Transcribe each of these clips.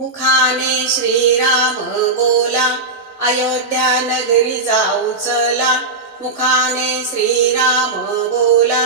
मुखाने श्रीराम बोला, अयोध्या नगरी जाऊ चला. मुखाने श्रीराम बोला,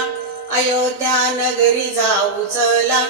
अयोध्या नगरी जाऊ चला.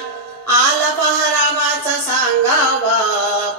आला पहा रामाचा सांगावा,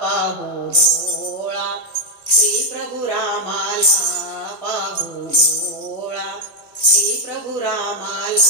पाहू डोळा. श्री प्रभू रामाला पाहू डोळा, श्री प्रभू रामाला.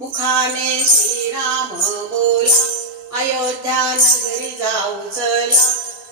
मुखाने श्रीराम बोला, अयोध्या नगरी जाऊ चला.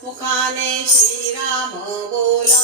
मुखाने श्रीराम बोला,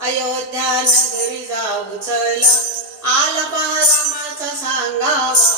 अयोध्या नगरी जाऊ चला. आला पहा रामाचा सांगावा,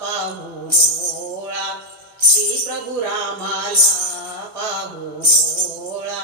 पाहू डोळा. श्री प्रभू रामाला पाहू डोळा,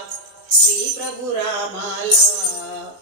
श्री प्रभू रामाला.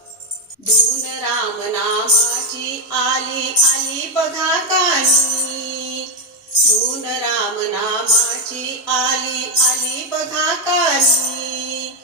धून राम नामाची आली आली बघा कानी. धून राम नामाची आली आली बघा कानी.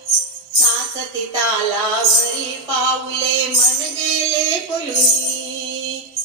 नाचती तालावरी पाऊले मन गेले फुलूनी.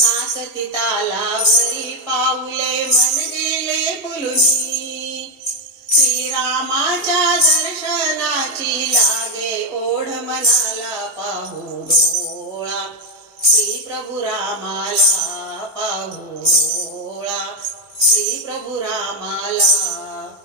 नाचती तालावरी पाऊले मन गेले फुलूनी. श्रीरामाच्या दर्शनाची लागे ओढ मनाला, पाहू डोळा. श्री प्रभू रामाला पाहू डोळा, श्री प्रभू रामाला.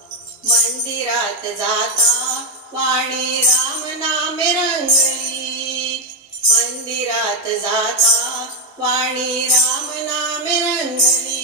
मंदिरात जाता वाणी राम नामे रंगली. मंदिरात जाता वाणी राम नामे रंगली.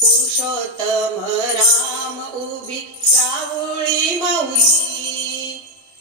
पुरुषोत्तम राम उभी रावळी माऊली.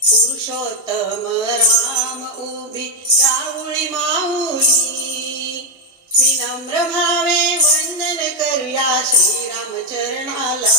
पुरुषोत्तम राम उभी रावळी माऊली. विनम्र भावे वंदन करूया श्रीराम चरणाला,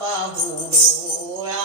पाहू डोळा.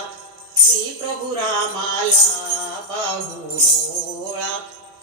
श्री प्रभू रामाला पाहू डोळा,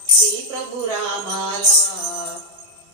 श्री प्रभू रामाला.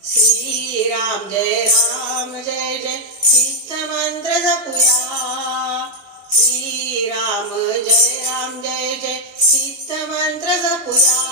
श्रीराम जय राम जय जय सिद्ध मंत्र जपूया. श्रीराम जय राम जय जय सिद्ध मंत्र जपूया.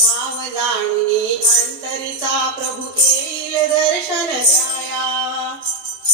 भाव जाणुनी अंतरीचा प्रभू येईल दर्शन द्याया.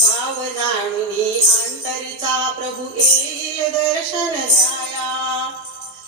भाव जाणुनी अंतरीचा प्रभू येईल दर्शन द्याया.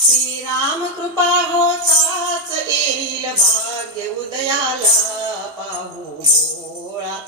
श्रीराम कृपा होताच येईल भाग्य उदयाला, पाहू डोळा.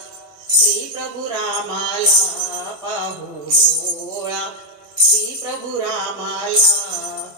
श्री प्रभू रामाला पाहू डोळा, श्री प्रभू रामाला.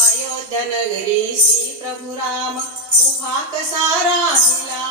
अयोध्या नगरी श्री प्रभू राम उभा कसा राहिला.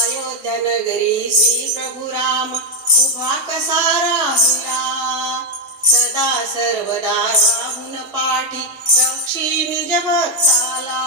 अयोध्या नगरी श्री प्रभू राम उभा कसा राहिला. सदा सर्वदा राहून पाठी रक्षी निज भक्ताला.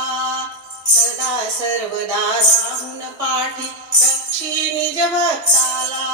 सदा सर्वदा राहून पाठी रक्षी निज भक्ताला.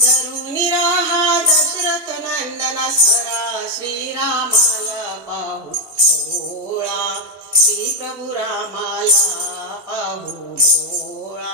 धरून राहा दशरथ नंदना स्मरा श्रीरामाला, पाहू डोळा. श्री प्रभू रामाला पाहू डोळा,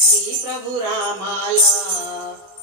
श्री प्रभू रामाला.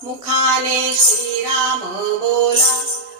मुखाने श्रीराम बोला,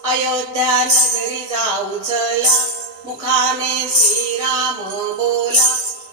अयोध्या नगरी जाऊ चला. मुखाने श्रीराम बोला,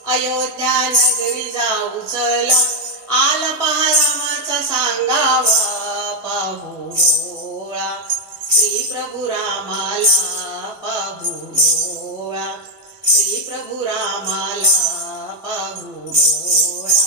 अयोध्या नगरी जाऊ चला. आला पहा रामाचा सांगावा, पाहू डोळा. श्री प्रभू रामाला पाहू डोळा, श्री प्रभू रामाला पाहू डोळा,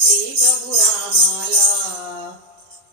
श्री प्रभू रामाला.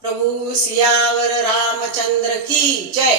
प्रभु सियावर रामचंद्र की जय.